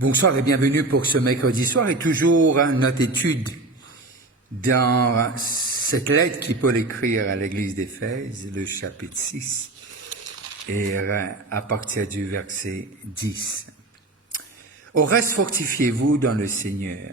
Bonsoir et bienvenue pour ce mercredi soir et toujours notre étude dans cette lettre qui Paul écrit à l'église d'Éphèse, le chapitre 6, et à partir du verset 10. Au reste, fortifiez-vous dans le Seigneur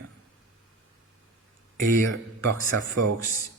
et par sa force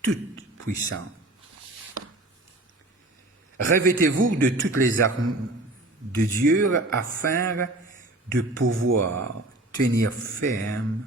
toute puissante. Revêtez-vous de toutes les armes de Dieu afin de pouvoir tenir ferme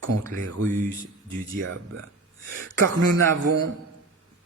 contre les ruses du diable. Car nous n'avons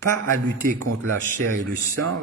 pas à lutter contre la chair et le sang,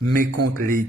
mais contre les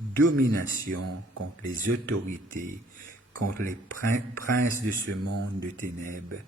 dominations, contre les autorités, contre les princes de ce monde de ténèbres,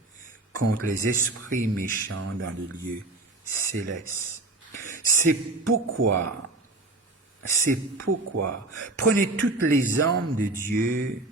contre les esprits méchants dans le lieu céleste. C'est pourquoi, prenez toutes les armes de Dieu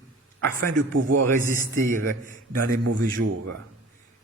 afin de pouvoir résister dans les mauvais jours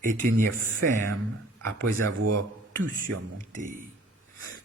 et tenir ferme après avoir tout surmonté.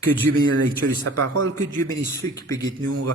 Que Dieu bénisse la lecture de sa parole, que Dieu bénisse ceux qui peuvent nous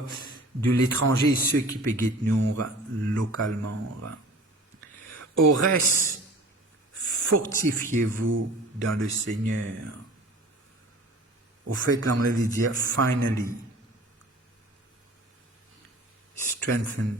de l'étranger et ceux qui peuvent nous localement. Au reste, fortifiez-vous dans le Seigneur. Au fait, l'anglais veut dire finally. Strengthen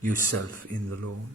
yourself in the Lord,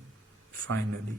finally.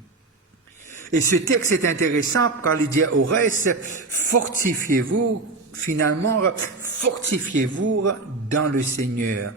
Et ce texte est intéressant car il dit au reste, fortifiez-vous, finalement, fortifiez-vous dans le Seigneur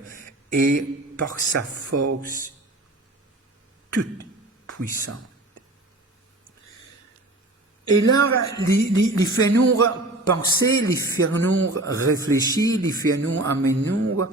et par sa force toute puissante. Et là, il fait nous penser, il fait nous réfléchir, il fait nous amener nous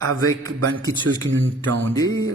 avec quelque chose qui nous entendait,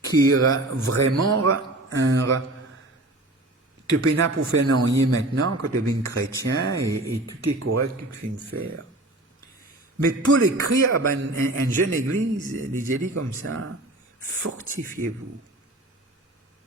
qui est vraiment un te pénal pour faire rien maintenant quand tu es chrétien et tout est correct, tout fait faire. Mais pour l'écrire à une jeune église, il dit comme ça, fortifiez-vous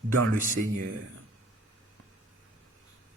dans le Seigneur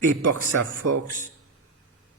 et par sa force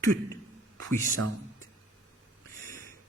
toute puissante.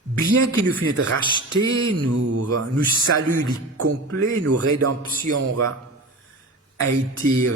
Bien qu'il nous finisse racheter, nous salut complet, nos rédemptions a été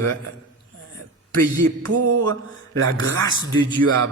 payée pour, la grâce de Dieu a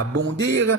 abondé,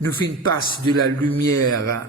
nous finissons passe de la lumière,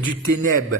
du ténèbre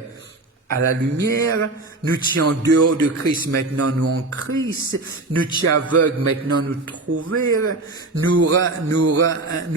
à la lumière, nous tiens dehors de Christ, maintenant nous en Christ, nous tiens aveugles, maintenant nous trouver, nous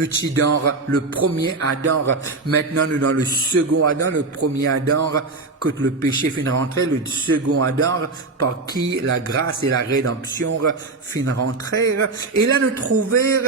tiens dans le premier Adam, maintenant nous dans le second Adam, le premier Adam, quand le péché finit rentrer, le second Adam, par qui la grâce et la rédemption finissent rentrer, et là nous trouver,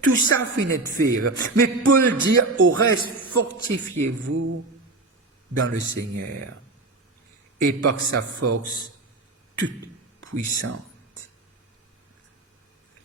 tout ça finit de faire. Mais Paul dit, au reste, fortifiez-vous dans le Seigneur et par sa force toute puissante.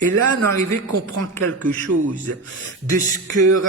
Et là, on arrive à comprendre quelque chose de ce que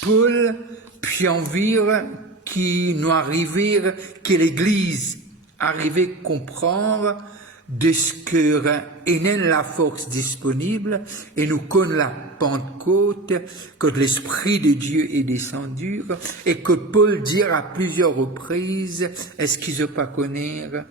Paul puis envire qui nous arrive, que l'Église arrive à comprendre de ce que est la force disponible et nous connaissons la Pentecôte, que l'Esprit de Dieu est descendu et que Paul dit à plusieurs reprises, est-ce qu'ils n'ont pas connaître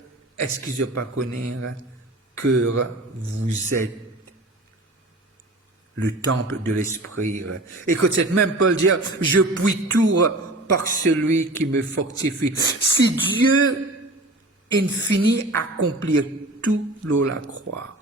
que vous êtes le temple de l'Esprit. Et que cette même Paul dit, je puis tout par celui qui me fortifie. Si Dieu infini accomplir tout l'eau la croix.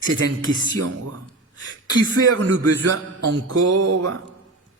C'est une question. Qui fait nous besoin encore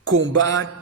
combattre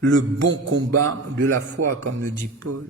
le bon combat de la foi, comme le dit Paul?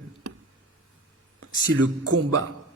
Si le combat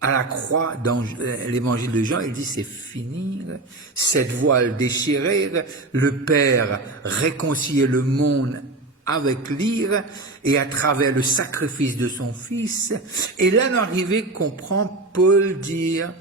à la croix dans l'évangile de Jean, il dit c'est fini, cette voile déchirée, le Père réconcilier le monde avec l'ire et à travers le sacrifice de son Fils. Et là, on arrive à comprendre Paul dire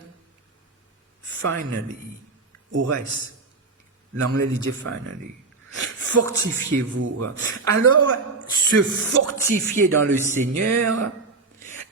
finally, au reste. L'anglais dit finally. Fortifiez-vous. Alors, se fortifier dans le Seigneur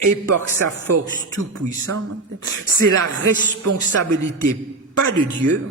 et par sa force tout puissante, c'est la responsabilité, pas de Dieu,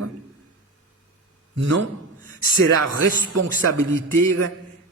non, c'est la responsabilité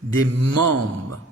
des membres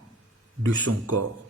de son corps.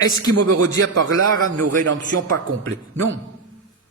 Est-ce qu'il me veut dire par là nos rédemptions pas complètes? Non,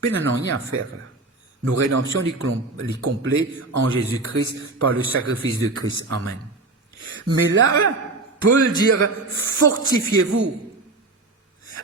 il n'y a rien à faire là. Nos rédemptions les complètes en Jésus-Christ par le sacrifice de Christ. Amen. Mais là, Paul dit, fortifiez-vous.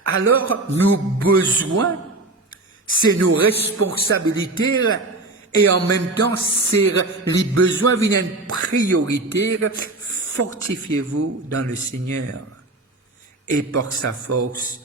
Alors, nos besoins, c'est nos responsabilités et en même temps, c'est les besoins viennent prioritaires. Fortifiez-vous dans le Seigneur et par sa force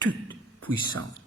toute puissante.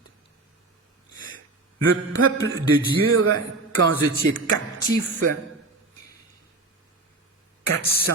Le peuple de Dieu, quand vous étiez captif, 400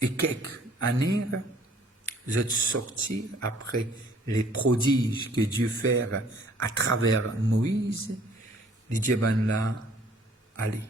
et quelques années, vous êtes sortis après les prodiges que Dieu fait à travers Moïse, il dit, ben là, allez.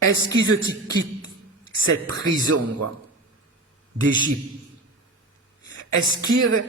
Est-ce qu'ils quittent cette prison d'Égypte? Est-ce qu'ils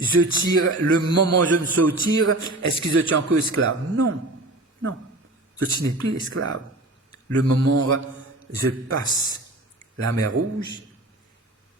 se tirent, le moment où je me sortir, est-ce qu'ils étaient encore esclaves? Non, non, je n'ai plus esclave. Le moment où je passe la mer Rouge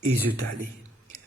et je t'allais.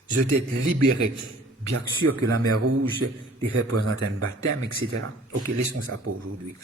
Je t'ai libéré. Bien sûr que la mer Rouge les représente un baptême, etc. Ok, laissons ça pour aujourd'hui.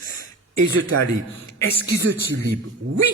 Et je t'allais. Est-ce qu'ils étaient libres? Oui,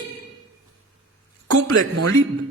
complètement libres.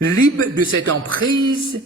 Libres de cette emprise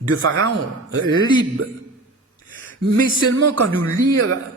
de Pharaon, libre. Mais seulement quand nous lire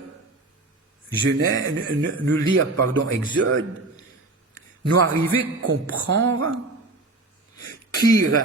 Exode, nous arrivons à comprendre qu'il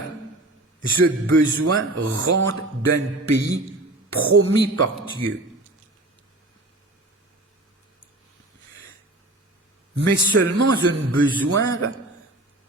ce besoin rentre d'un pays promis par Dieu. Mais seulement un besoin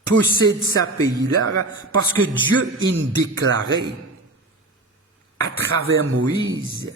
possède ce pays-là parce que Dieu a déclaré à travers Moïse,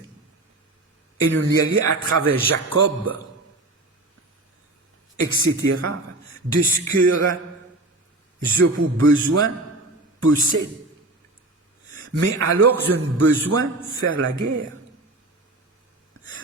et nous l'y à travers Jacob, etc., de ce que je pour besoin possède. Mais alors, je n'ai besoin de faire la guerre.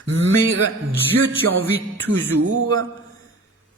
Mais Dieu t'a envie toujours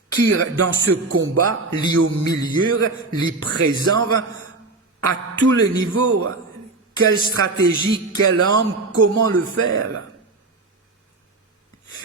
qu'il, dans ce combat, lié au milieu, les présent à tous les niveaux. Quelle stratégie, quelle arme, comment le faire?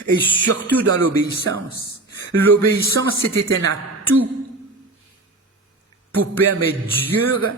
Et surtout dans l'obéissance. L'obéissance, c'était un atout pour permettre Dieu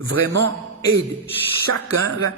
vraiment aide chacun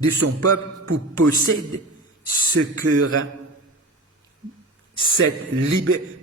de son peuple pour posséder ce que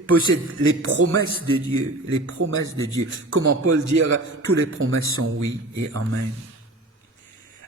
possède les promesses de Dieu, les promesses de Dieu. Comment Paul dit, toutes les promesses sont oui et amen.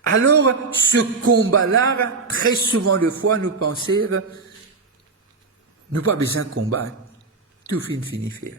Alors, ce combat-là, très souvent de fois, nous pensons, nous pas besoin de combattre, tout fini faire.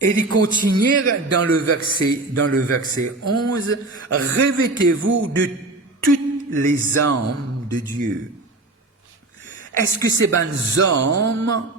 Et il continue dans le verset 11, revêtez-vous de toutes les armes de Dieu. Est-ce que c'est bonnes armes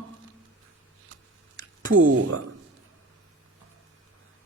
pour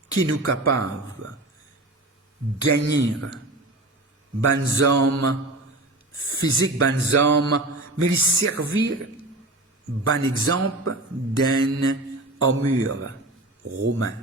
qui nous capables gagner bonnes armes physiques, bonnes armes, mais les servir bon exemple d'un armure romain,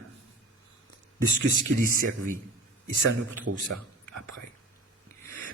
de ce qu'il y servit. Et ça, nous trouve ça après.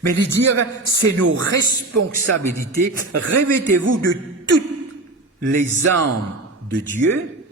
Mais lui dire, c'est nos responsabilités. Revêtez-vous de toutes les armes de Dieu,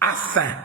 afin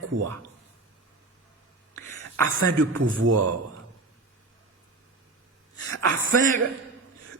quoi? Afin de pouvoir. Afin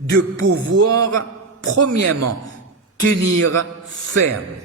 de pouvoir, premièrement, tenir ferme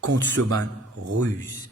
contre ce man ruse.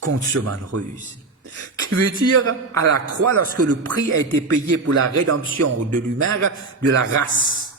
Contre ce man ruse. Qui veut dire, à la croix, lorsque le prix a été payé pour la rédemption de l'humain, de la race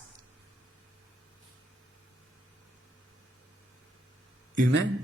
humaine,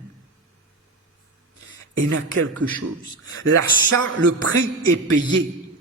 il y a quelque chose. L'achat, le prix est payé.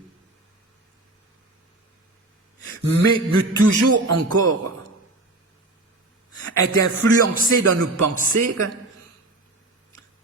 Mais nous toujours encore être influencés dans nos pensées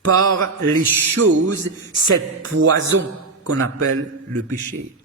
par les choses, cette poison qu'on appelle le péché.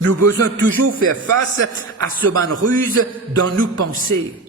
Nous devons toujours faire face à ce man ruse dans nos pensées.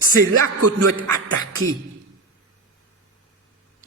C'est là que nous sommes attaqués.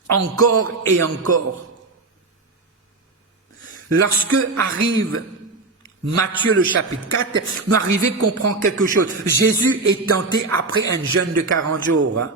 Encore et encore. Lorsque arrive Matthieu le chapitre 4, nous arrivons à comprendre quelque chose. Jésus est tenté après un jeûne de 40 jours. Hein?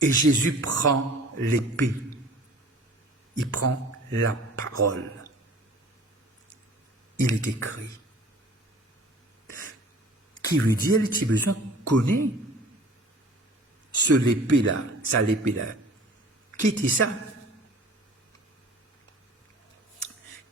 Et Jésus prend l'épée. Il prend la parole. Il est écrit. Qui veut dire, il a besoin de connaître ce l'épée-là, ça l'épée-là. Qui était ça?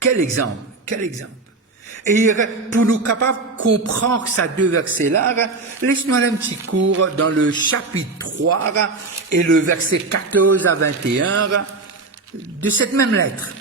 Quel exemple? Quel exemple? Et pour nous capables de comprendre ces deux versets-là, laisse-nous aller un petit cours dans le chapitre 3 et le verset 14 à 21 de cette même lettre,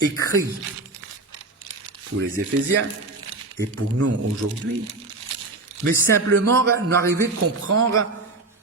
écrit pour les Éphésiens et pour nous aujourd'hui, mais simplement nous arriver à comprendre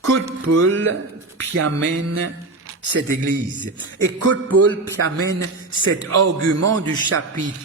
que Paul puis amène cette église et que Paul puis amène cet argument du chapitre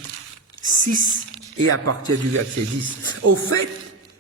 6 et à partir du verset 10. Au fait,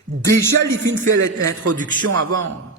déjà il finit de faire l'introduction avant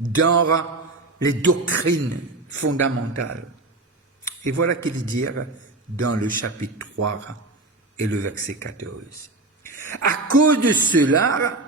dans les doctrines fondamentales. Et voilà qu'il dit dans le chapitre 3 et le verset 14. À cause de cela,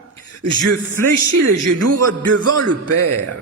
je fléchis les genoux devant le Père,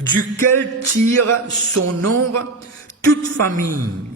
duquel tire son nom toute famille,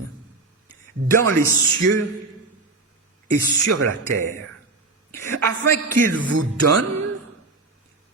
dans les cieux et sur la terre, afin qu'il vous donne,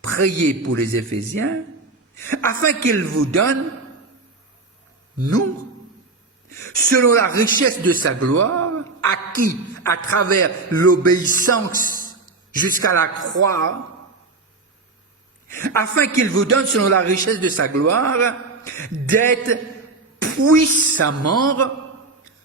priez pour les Éphésiens, afin qu'il vous donne, nous, selon la richesse de sa gloire, acquis à travers l'obéissance jusqu'à la croix, afin qu'il vous donne, selon la richesse de sa gloire, d'être puissamment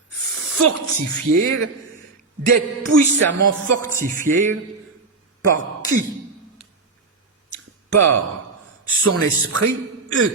fortifié, par qui? Par son esprit,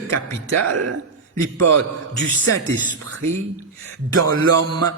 capital, l'hypothèse du Saint-Esprit, dans l'homme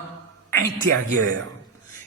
intérieur.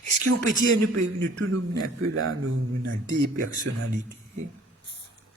Est-ce que vous pouvez dire, nous tous nous un peu là, nous avons des personnalités,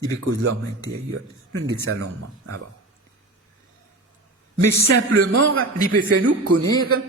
il est cause de l'homme intérieur, nous ne ça longuement avant. Mais simplement, il peut faire nous connaître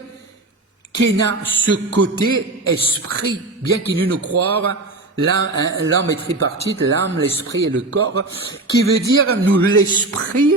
qu'il a ce côté esprit, bien qu'il nous croire, l'âme est tripartite, l'âme, l'esprit et le corps, qui veut dire nous l'esprit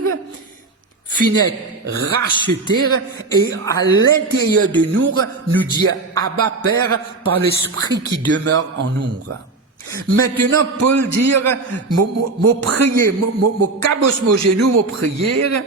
finit racheter et à l'intérieur de nous dire Abba Père par l'esprit qui demeure en nous. Maintenant, Paul dit, mon prière, mon cabos, mon genou, mon prière,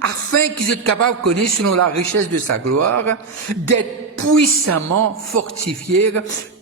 afin qu'ils soient capables de connaître, selon la richesse de sa gloire, d'être puissamment fortifiés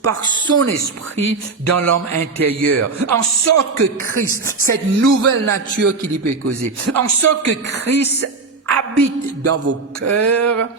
par son esprit dans l'homme intérieur, en sorte que Christ, cette nouvelle nature qu'il y peut causer, en sorte que Christ habite dans vos cœurs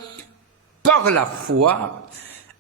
par la foi,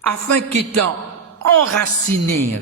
afin qu'étant enracinés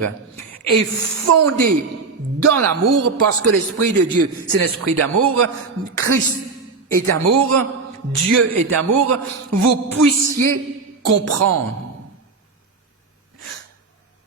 et fondés dans l'amour, parce que l'Esprit de Dieu, c'est l'Esprit d'amour, Christ est amour, Dieu est amour, vous puissiez comprendre.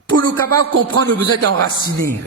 Pour nous capables de comprendre, vous êtes enracinés.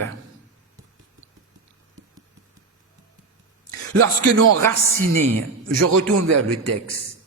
Lorsque nous enracinés, je retourne vers le texte,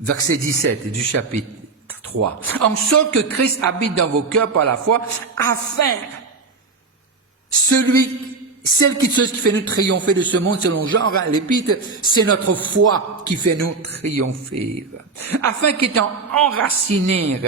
verset 17 du chapitre 3, en sorte que Christ habite dans vos cœurs par la foi, afin celle qui fait nous triompher de ce monde selon Jean, l'épître, c'est notre foi qui fait nous triompher. Afin qu'étant enracinés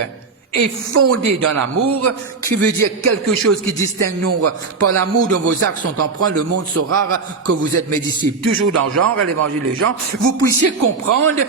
et fondés dans l'amour, qui veut dire quelque chose qui distingue nous par l'amour dont vos actes sont empreints, le monde saura que vous êtes mes disciples. Toujours dans Jean, l'évangile de Jean, vous puissiez comprendre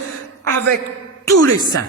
avec tous les saints.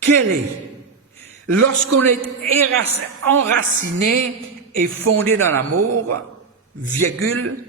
Quel est, lorsqu'on est enraciné et fondé dans l'amour, virgule,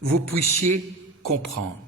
vous puissiez comprendre.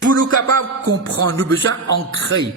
Pour nous capables de comprendre, nous avons besoin d'ancrer.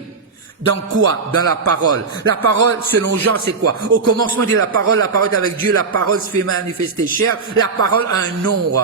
Dans quoi? Dans la parole. La parole, selon Jean, c'est quoi? Au commencement de la parole est avec Dieu, la parole se fait manifester chair, la parole a un nom.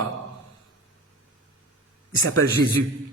Il s'appelle Jésus.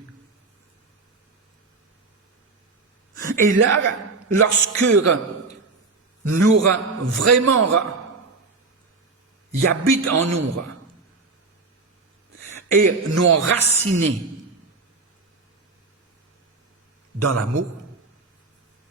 Et là, lorsque nous vraiment, il habite en nous, et nous enracinés dans l'amour,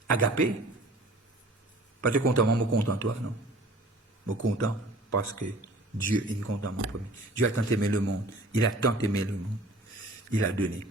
agapé, pas de content, moi, je suis content, toi, non? Je suis content parce que Dieu est content, mon premier. Dieu a tant aimé le monde, il a tant aimé le monde, il a donné.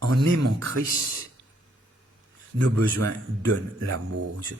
En aimant Christ, nos besoins donnent l'amour aux autres.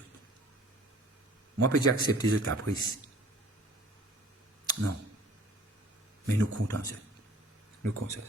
Moi, je peux dire accepter ce caprice. Non. Mais nous comptons ça. Nous comptons ça.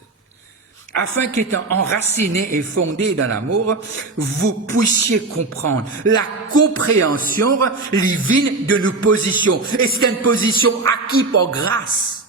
Afin qu'étant enracinés et fondés dans l'amour, vous puissiez comprendre la compréhension divine de nos positions. Et c'est une position acquise par grâce.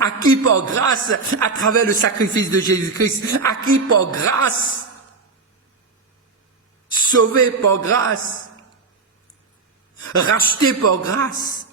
Acquis par grâce à travers le sacrifice de Jésus-Christ. Acquis par grâce. Sauvé par grâce. Racheté par grâce.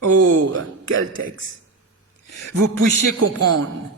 Oh, quel texte! Vous puissiez comprendre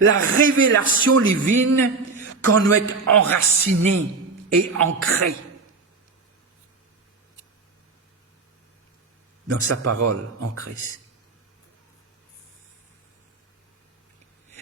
la révélation divine quand nous sommes enracinés et ancrés dans sa parole en Christ.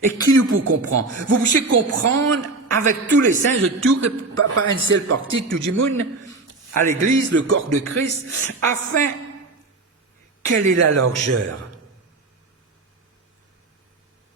Et qui nous peut comprendre? Vous puissiez comprendre avec tous les saints, pas une seule partie, tout le monde, à l'église, le corps de Christ, afin quelle est la largeur?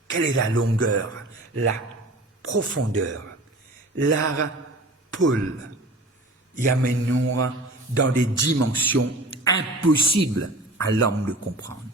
Quelle est la longueur? La profondeur? La pôle? Il amène-nous dans des dimensions impossibles à l'homme de comprendre.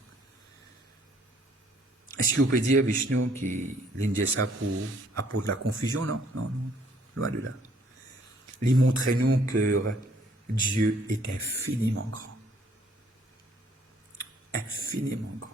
Est-ce que vous pouvez dire, Vishnu, qu'il dit ça pour apporter la confusion? Non, non, non, loin de là. Il montre-nous que Dieu est infiniment grand. Infiniment grand.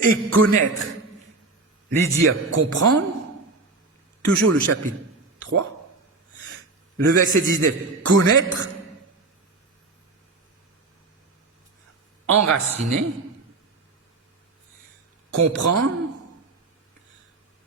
Et connaître, les dire comprendre, toujours le chapitre 3, le verset 19, connaître, enraciner, comprendre,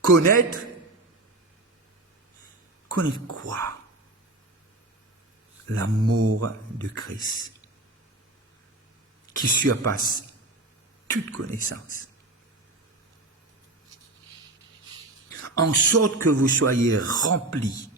connaître quoi? L'amour de Christ, qui surpasse toute connaissance. En sorte que vous soyez remplis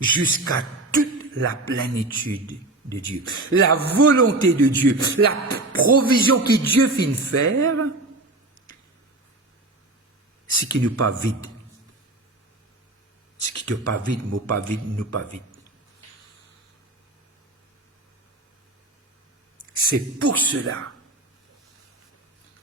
jusqu'à toute la plénitude de Dieu. La volonté de Dieu, la provision que Dieu finit faire, c'est qui nous pas vide. Ce qui ne pas vide, mot pas vide, nous pas vide. C'est pour cela.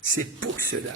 C'est pour cela.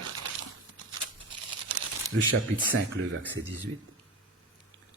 Le chapitre 5, le verset 18.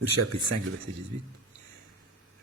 Le chapitre 5, le verset 18.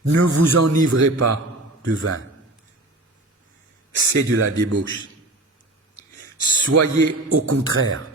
Ne vous enivrez pas de vin. C'est de la débauche. Soyez au contraire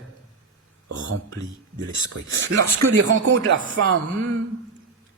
remplis de l'esprit. Lorsque les rencontres la femme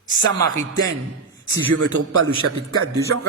samaritaine, si je ne me trompe pas, le chapitre 4 de Jean,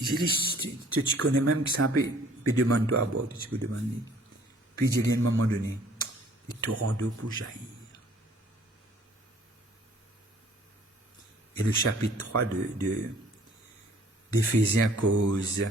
j'ai dit, tu connais même que ça puis demande-toi à boire, tu peux demander. Puis j'ai dit à un moment donné, les torrents d'eau pour jaillir. Et le chapitre 3 d'Éphésiens cause,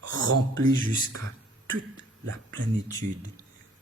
rempli jusqu'à toute la plénitude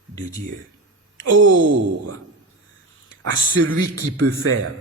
de Dieu. Oh, à celui qui peut faire,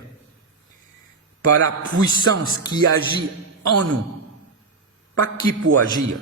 par la puissance qui agit en nous, pas qui peut agir,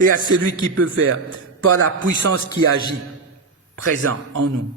et à celui qui peut faire, par la puissance qui agit, présent en nous,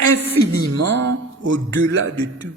infiniment au-delà de tout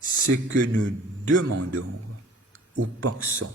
ce que nous demandons ou pensons.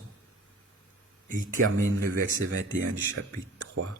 Et il termine le verset 21 du chapitre 3.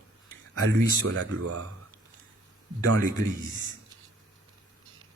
À lui soit la gloire dans l'Église,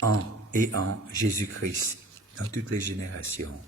en et en Jésus-Christ, dans toutes les générations,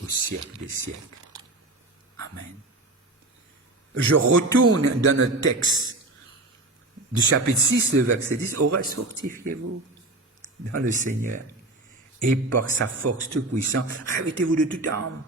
au siècle des siècles. Amen. Je retourne dans notre texte du chapitre 6, le verset 10. Au reste, fortifiez-vous dans le Seigneur et par sa force toute puissante. Revêtez-vous de toute âme,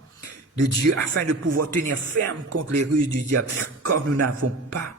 de Dieu afin de pouvoir tenir ferme contre les ruses du diable. Quand nous n'avons pas,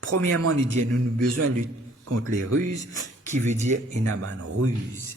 premièrement, nous dit, nous avons besoin de lutter contre les ruses, qui veut dire il n'y a pas de ruse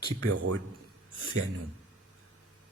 qui peut faire nous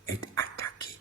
être attaqués.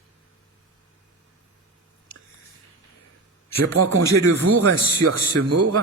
Je prends congé de vous sur ce mot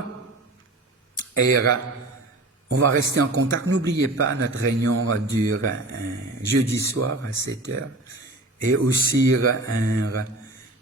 et on va rester en contact. N'oubliez pas, notre réunion dure jeudi soir à 7 h et aussi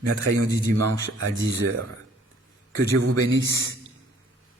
notre réunion du dimanche à 10 h. Que Dieu vous bénisse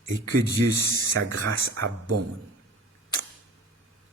et que Dieu, sa grâce abonde.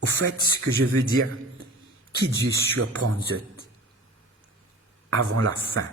Au fait, ce que je veux dire, que Dieu surprend avant la fin.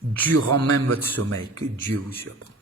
Durant même votre sommeil, que Dieu vous surprend.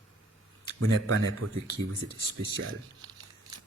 Vous n'êtes pas n'importe qui, vous êtes spécial.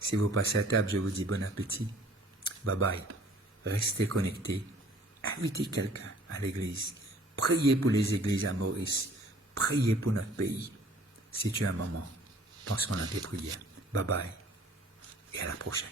Si vous passez à table, je vous dis bon appétit. Bye bye. Restez connectés. Invitez quelqu'un à l'église. Priez pour les églises à Maurice. Priez pour notre pays. Si tu as un moment, pense qu'on a tes prières. Bye bye. Et à la prochaine.